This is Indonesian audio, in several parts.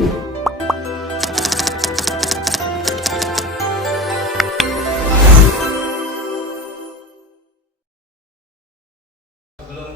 Sebelum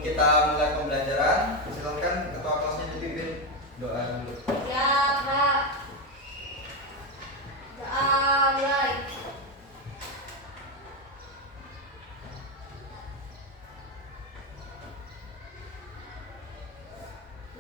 kita mulai pembelajaran, silakan ketua kelasnya dipimpin doa dulu. Ya, Kak. Doa mulai.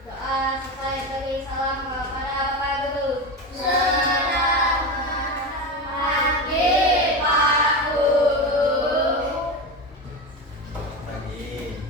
Doa selesai beri salam kepada Bapak Guru. Selamat pagi, Pak Guru. Pagi.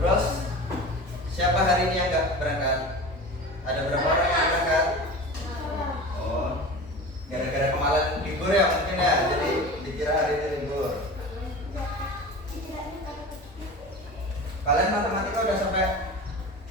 Terus siapa hari ini yang nggak berangkat? Ada berapa orang yang berangkat? Oh, gara-gara kemarin libur ya mungkin ya, jadi dikira hari ini libur. Kalian matematika udah sampai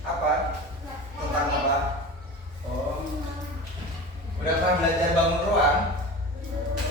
apa? Tentang apa? Oh, udah pernah belajar bangun ruang?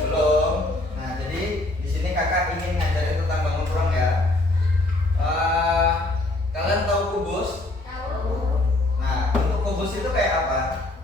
Belum. Nah, jadi di sini kakak ingin ngajarin tentang bangun ruang ya. Kalian tahu kubus? Tahu. Nah, untuk kubus itu kayak apa?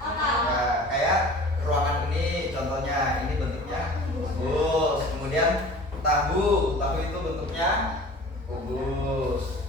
Otak. Nah, kayak ruangan ini, contohnya ini bentuknya kubus. Kemudian tahu itu bentuknya kubus.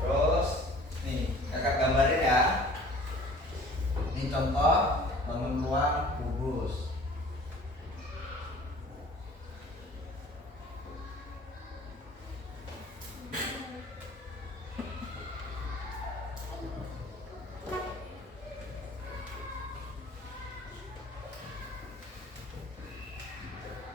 Terus nih kakak gambarin ya. Ini contoh bangun ruang kubus.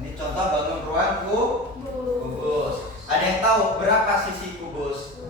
Ini contoh bangun ruang kubus. Ada yang tahu berapa sisi kubus?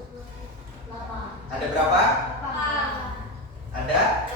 Ada berapa? Ada?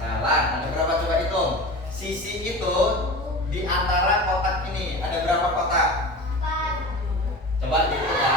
Salah. Ada berapa coba hitung? Sisi itu di antara kotak ini ada berapa kotak? Coba dihitung ya.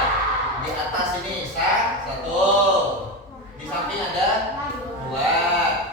Di atas ini satu. Di samping ada dua.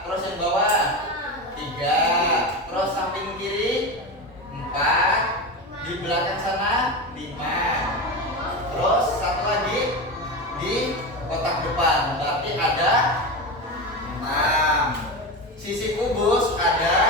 Terus yang bawah tiga. Terus samping kiri empat. Di belakang sana lima. Terus satu lagi di kotak depan. Berarti ada 6. Sisi kubus ada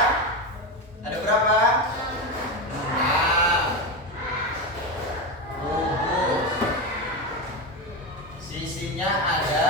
berapa? 6 kubus. Sisinya ada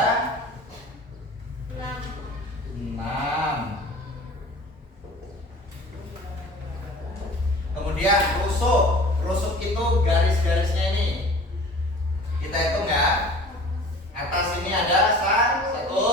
6. Kemudian rusuk itu garis-garisnya ini kita hitung ya. Atas ini ada satu,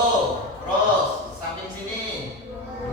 terus samping sini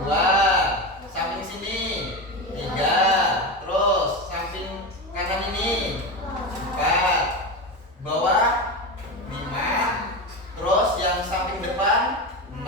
2, samping sini 3, terus samping kanan ini 4, bawah 5, terus yang samping depan 6,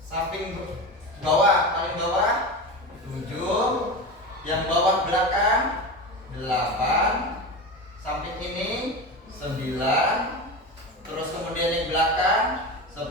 samping bawah paling bawah 7, yang bawah belakang 8, samping ini 9, terus kemudian yang belakang 10,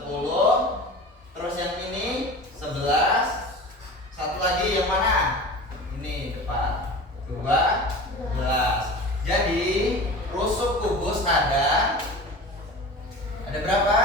terus yang ini 11, satu lagi yang mana? Ini depan 12. Jadi rusuk kubus ada berapa?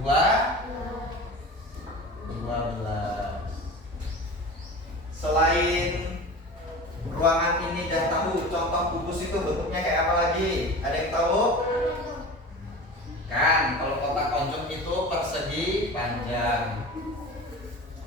12. Selain ruangan ini dan tahu contoh kubus itu bentuknya kayak apa lagi? Ada yang tahu? Kan kalau kotak oncom itu persegi panjang.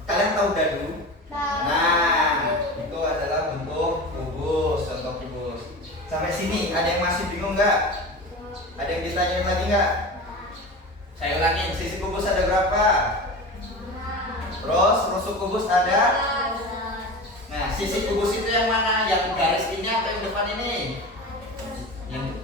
Kalian tahu dadu? Nah, itu adalah bentuk kubus, contoh kubus. Sampai sini ada yang masih bingung nggak? Ada yang ditanyain lagi nggak? Saya ulangin, sisi kubus ada berapa? Terus rusuk kubus ada? Nah, sisi kubus itu yang mana? Yang garis ini atau yang depan ini?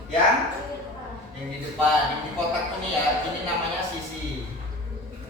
Yang di depan, yang di kotak ini ya. Ini namanya sisi.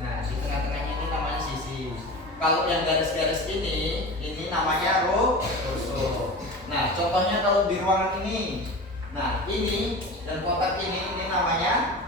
Nah, di tengah-tengahnya ini namanya sisi. Kalau yang garis-garis ini namanya rusuk. Nah, contohnya kalau di ruangan ini. Nah, ini dan kotak ini namanya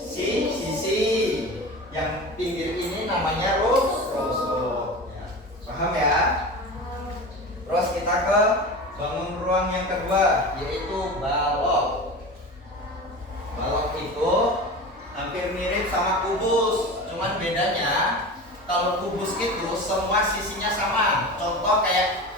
sisi. Yang pinggir ini namanya rusuk. Ya. Paham biasanya kalau kubus itu semua sisinya sama. Contoh kayak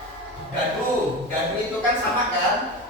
dadu itu kan sama kan?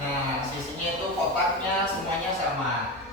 Nah, sisinya itu kotaknya semuanya sama.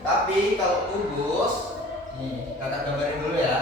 Tapi kalau kubus, nih kakak gambarin dulu ya.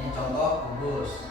Ini contoh kubus.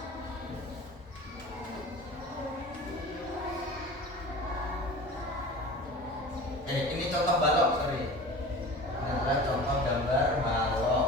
Ini contoh balok, sorry. Ini adalah contoh gambar balok.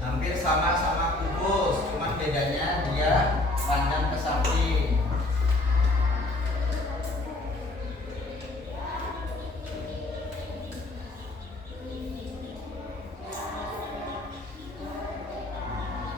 Hampir sama-sama kubus, cuman bedanya dia panjang ke samping.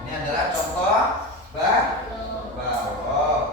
Ini adalah contoh balok. Balok.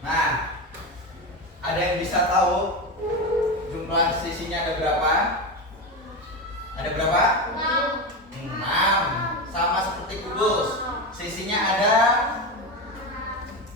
Nah, ada yang bisa tahu jumlah sisinya ada berapa? Ada berapa? 6. Sama seperti kubus. Sisinya ada,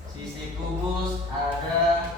sisi kubus ada,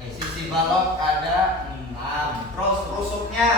sisi balok ada 6. Terus rusuknya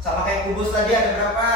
sama kayak kubus tadi ada berapa?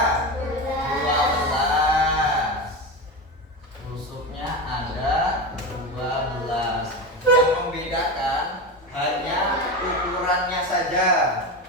12. Rusuknya ada 12. Yang membedakan hanya ukurannya saja.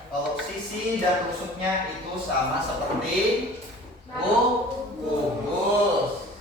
Kalau sisi dan rusuknya itu sama seperti kubus.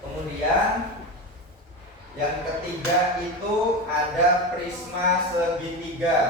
Kemudian yang ketiga itu ada prisma segitiga.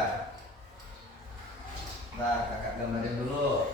Nah, kakak gambarin dulu.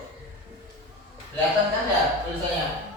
Kelihatan kan ya tulisannya?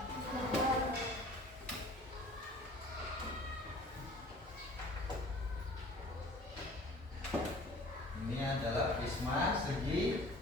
Ini adalah prisma segitiga.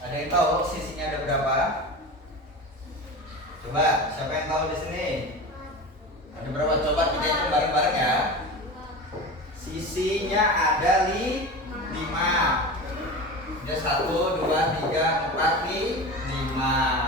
Ada yang tahu sisinya ada berapa? Coba, siapa yang tahu di sini? Ada berapa? Coba kita hitung bareng-bareng ya. Sisinya ada 5. Ada 1, 2, 3, 4, 5.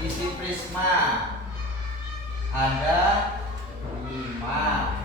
Sisi prisma ada 5.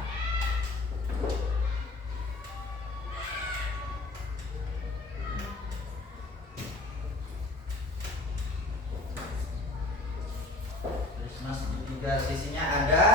Prisma segitiga sisinya ada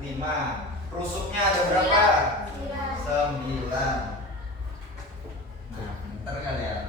5. Rusuknya ada berapa? 9. Nah, pintar kalian.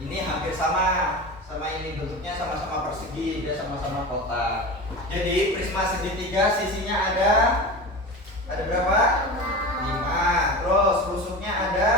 Ini hampir sama ini, bentuknya sama-sama persegi, dia sama-sama kotak. Jadi prisma segitiga sisinya ada berapa? 5. Terus rusuknya ada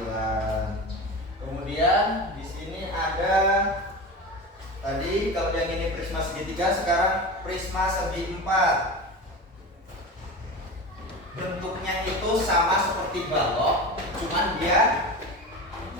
9. Kemudian di sini ada tadi, kalau yang ini prisma segitiga, sekarang prisma segi 4. Bentuknya itu sama seperti balok, cuman dia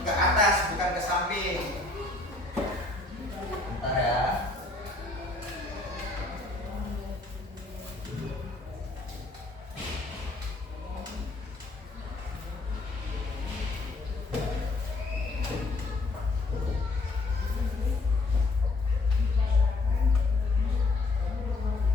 ke atas bukan ke samping. Bentar ya.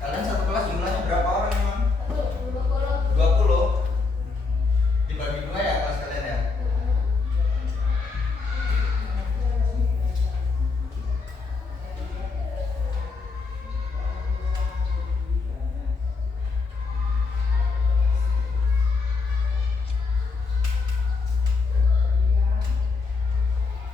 Kalian satu kelas jumlahnya berapa orang emang? 20. 20. Dibagi 2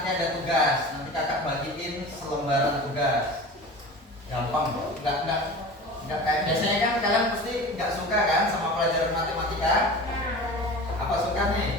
ini ada tugas. Nanti kakak bagiin selembaran tugas. Gampang kok. Enggak kayak biasanya kan kalian pasti nggak suka kan sama pelajaran matematika? Apa suka nih?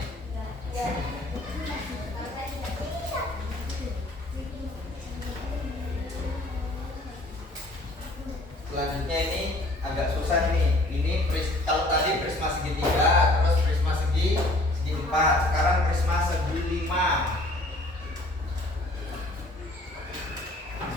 Selanjutnya ini agak susah ini. Ini kalau tadi prisma segitiga, terus prisma segi empat. Sekarang prisma segi 5.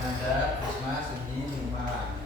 Ada prisma segi 5.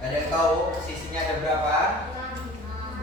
Ada yang tahu sisinya ada berapa?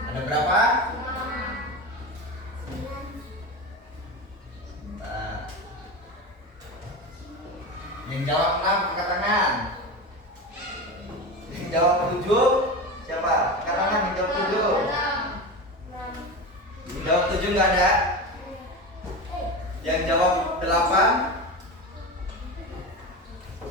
Ada berapa? Nah. Yang jawab 6 angkat tangan. Yang jawab 7 siapa? Angkat tangan yang jawab 7. Yang jawab 7 nggak ada? Yang jawab 8?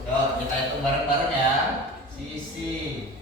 Yuk kita hitung bareng-bareng ya. Sisi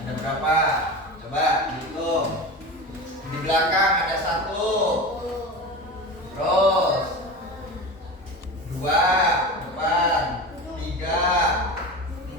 ada berapa? Coba hitung. Di belakang ada 1, terus 2, depan 3,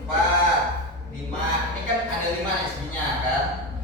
4, 5. Ini kan ada 5 nih seginya kan.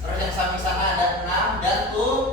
Terus yang samping sana ada 6 dan 7.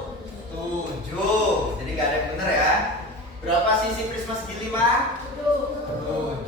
Jadi nggak ada yang benar ya. Berapa sisi prisma segi 5? 7.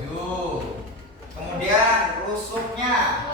Kemudian rusuknya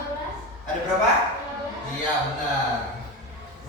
ada berapa? Iya benar.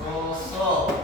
Rusuk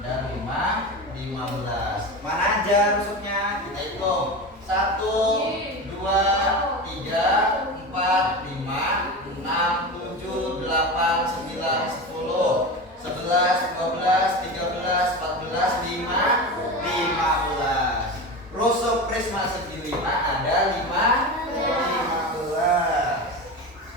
dan 15. Mana aja rusuknya? Kita hitung. 1, 2, 3, 4, 5, 6, 7, 8, 9, 10, 11, 12, 13, 14, 15. Rusuk prisma segi 5 ada 15.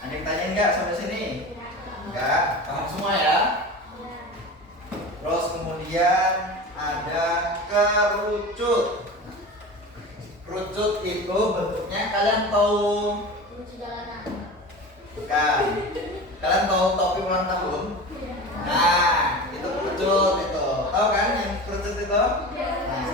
Ada yang tanya enggak sampai sini? Enggak, paham semua ya? Terus kemudian ada kerucut. Kerucut itu bentuknya kalian tahu? Bukan. Kalian tahu topi ulang tahun? Nah, itu kerucut itu. Tahu kan yang kerucut itu? Nah,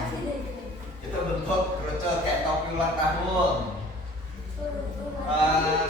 itu bentuk kerucut kayak topi ulang tahun.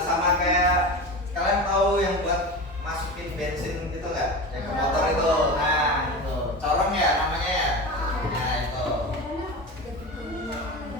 Sama kayak kalian tahu yang buat masukin bensin gitu nggak? Yang ke motor itu. Nah, itu corong ya namanya ya. Nah, itu.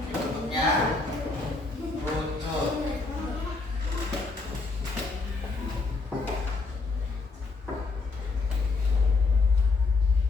Ini bentuknya kerucut.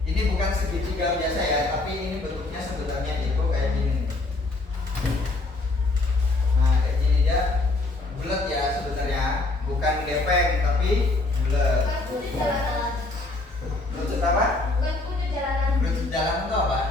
Ini bukan segitiga biasa ya, tapi ini bentuknya sebenarnya itu kayak gini. Nah, kayak gini dia bulat ya sebenarnya, bukan gepeng tapi bulat. Kerucut apa? Kerucut jalan itu apa?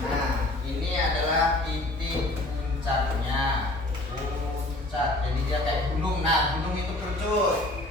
Nah, ini adalah titik puncaknya. Puncak, jadi dia kayak gunung. Nah, gunung itu kerucut.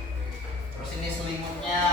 Terus ini selimutnya.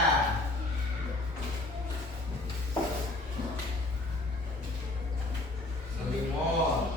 Selimut.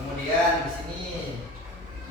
Kemudian di sini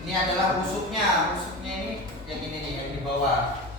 ini adalah rusuknya. Rusuknya ini yang ini nih, yang di bawah.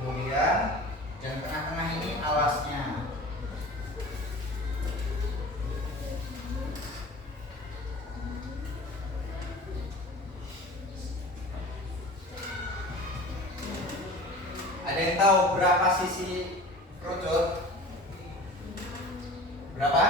Kemudian yang tengah-tengah ini alasnya. Ada yang tahu berapa sisi kerucut? Berapa?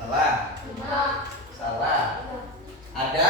Salah. Salah. ada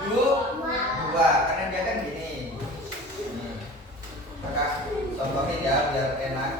dua, karena dia kan gini. Nih, kakak contohin ya biar enak.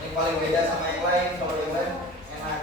Ini paling beda sama yang lain, kalau yang lain enak.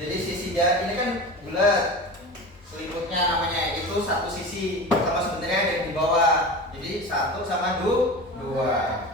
Jadi sisi dia ini kan bulat, selimutnya namanya itu satu sisi, sama sebenarnya ada di bawah. Jadi satu sama dua.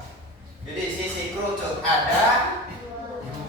Jadi sisi kerucut ada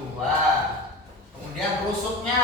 dua. Kemudian rusuknya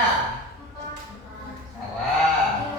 salah.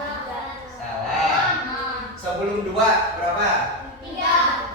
Sebelum dua berapa?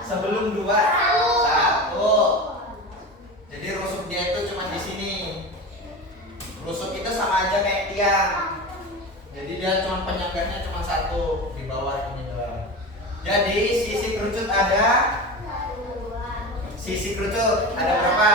Sebelum dua satu. Jadi rusuk dia itu cuma di sini. Rusuk itu sama aja kayak tiang. Jadi dia cuma penyangganya cuma satu di bawah ini doang. Jadi sisi kerucut ada berapa?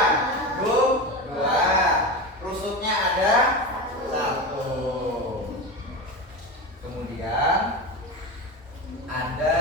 Dua. Rusuknya ada satu. Kemudian ada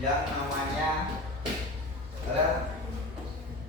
yang namanya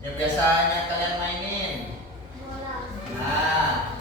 yang biasanya kalian mainin. Nah,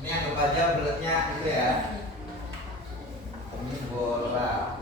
ini anggap aja bulatnya itu ya. Ini bola.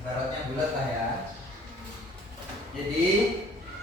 Ibaratnya bulat lah ya. Jadi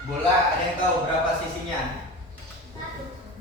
bola ada yang tahu berapa sisinya?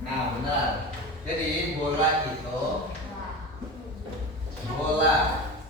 Nah benar. Jadi bola itu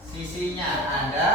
sisinya ada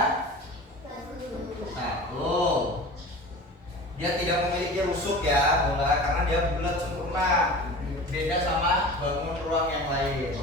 satu. Dia tidak memiliki rusuk ya bola karena dia bulat sempurna. Beda sama bangun ruang yang lain.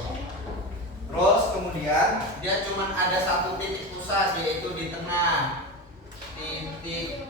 Terus kemudian dia cuma ada satu titik pusat yaitu di tengah. Titik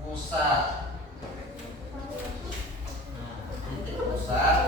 pusat. Nah, titik pusat.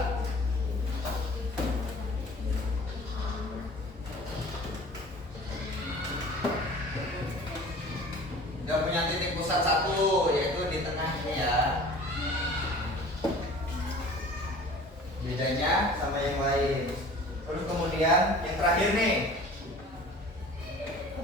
Dia punya titik pusat satu yaitu di tengah ini ya. Bedanya sama yang lain. Terus kemudian yang terakhir nih.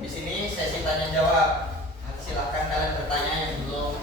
Di sini sesi tanya jawab. Nanti silakan kalian bertanya yang belum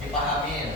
dipahamin.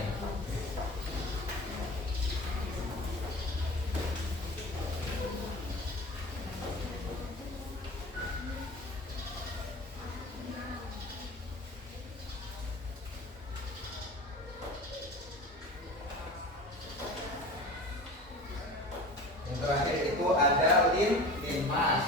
Yang terakhir itu ada linmas.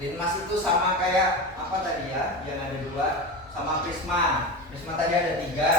Linmas itu sama kayak apa tadi ya? Yang ada dua, sama prisma. Prisma tadi ada tiga.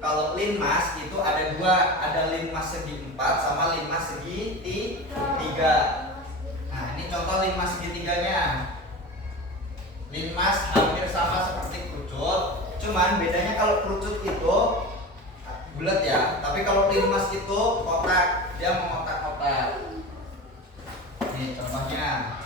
Kalau linmas itu ada dua, ada linmas segi 4 sama linmas segi 3. Nah ini contoh linmas segitiganya. Linmas hampir sama seperti kerucut, cuman bedanya kalau kerucut itu bulat ya, tapi kalau linmas itu kotak, dia mengotak-kotak. Nih contohnya.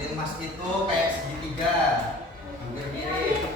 Linmas itu kayak segitiga. Mirip.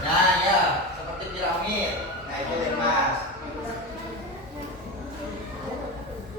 Nah ya, seperti piramid. Nah itu linmas.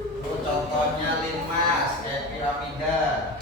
Itu contohnya linmas kayak piramida.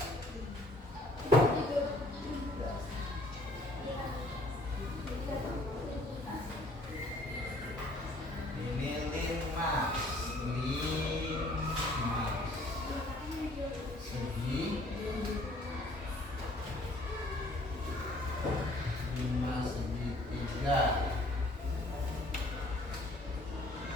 Ini linmas.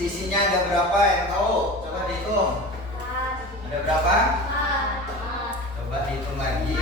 Sisinya ada berapa yang tahu? Coba dihitung. Ada berapa? Coba dihitung lagi.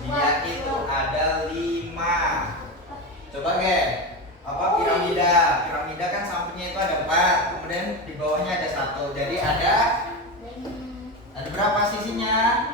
Dia itu ada 5. Coba Ge, apa piramida? Piramida kan sampingnya itu ada 4, kemudian di bawahnya ada 1. Jadi ada berapa sisinya?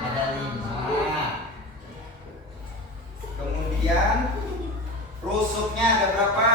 Ada 5. Kemudian rusuknya ada berapa?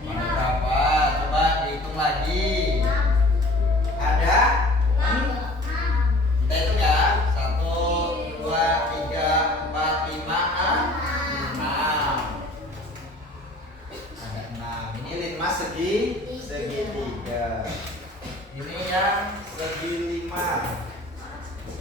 Berapa? Coba dihitung lagi. Ada 4.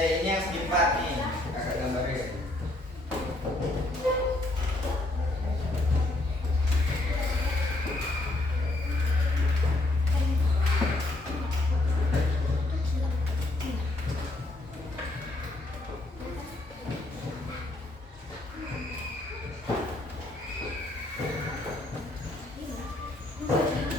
Ini yang segi 4 nih, kakak gambarin.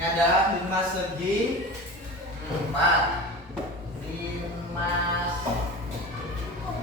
Ini ada 5 segi 4. 5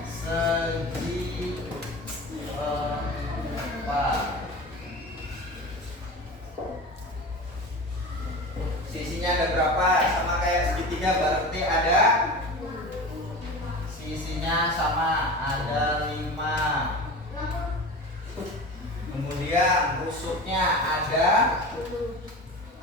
segi 4. Sisinya ada berapa? Sama kayak segitiga, berarti ada sisinya sama, ada 5. Kemudian rusuknya ada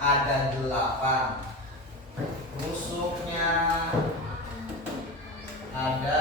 8. Rusuknya ada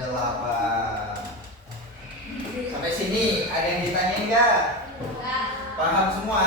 8. Sampai sini ada yang ditanyain enggak? Paham semua?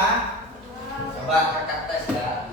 Coba kakak tes ya.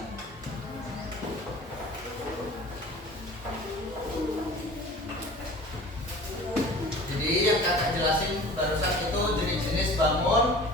Jadi yang kakak jelasin barusan itu jenis-jenis bangun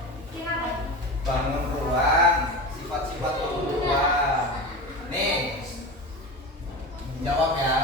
ruang, sifat-sifat bangun ruang. Nih, jawab ya.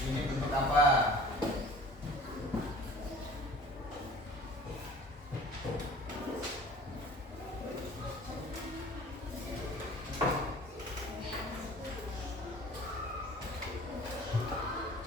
Ini bentuk apa?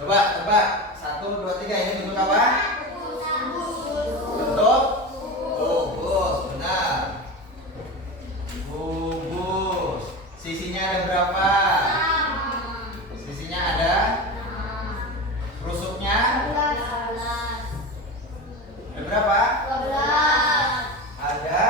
Coba. 1, 2, 3. Ini bentuk apa? Bentuk kubus, benar. Kubus. Sisinya ada berapa? Sisinya ada. Rusuknya ada berapa? Ada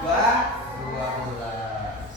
12.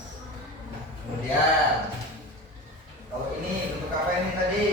Kemudian kalau ini bentuk apa ini tadi?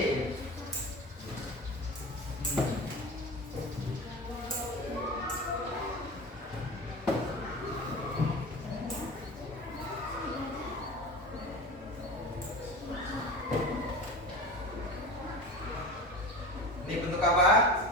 Ini bentuk apa?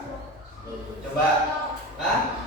Coba. Hah?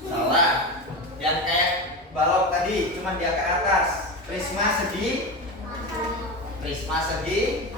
Salah. Yang kayak balok tadi, cuman dia ke atas. Prisma segi 4. Prisma segi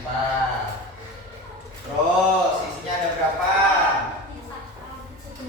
4. Terus sisinya ada berapa?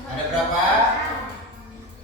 Ada berapa?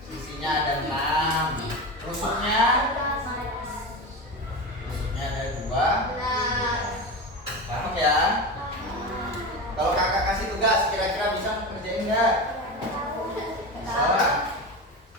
Sisinya ada 6. Rusuknya ada 2. Paham ya? Kalau kakak kasih tugas, kira-kira bisa ngerjain nggak? Salah.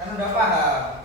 Kan udah paham.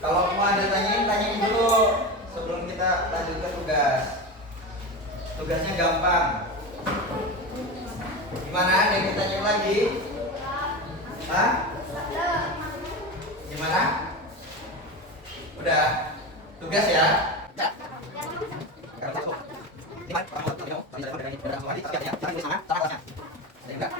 Kalau mau ada tanyain dulu sebelum kita lanjut ke tugas. Tugasnya gampang. Gimana? Ada yang ditanya lagi? Hah? Gimana? Udah? Tugas ya?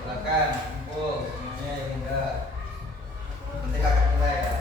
Silakan kumpul semuanya yang enggak. Nanti kakak nilai ya.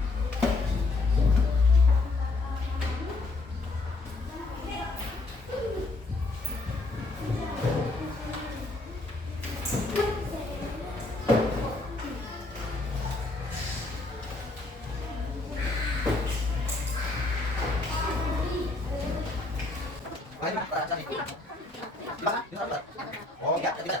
Oh iya, tidak.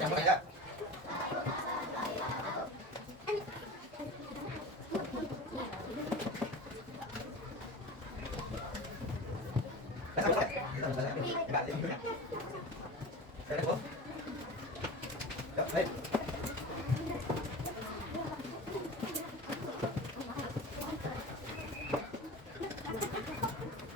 Yang mana enggak?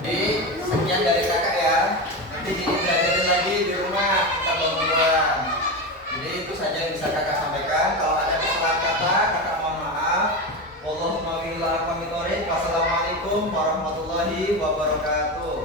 Jadi sekian dari kakak ya. Nanti dipelajarin lagi di rumah kita buang. Jadi itu saja yang bisa kakak sampaikan. Kalau ada kesalahan kata, kakak mohon maaf. Wallahumma billahi wa Wassalamualaikum warahmatullahi wabarakatuh.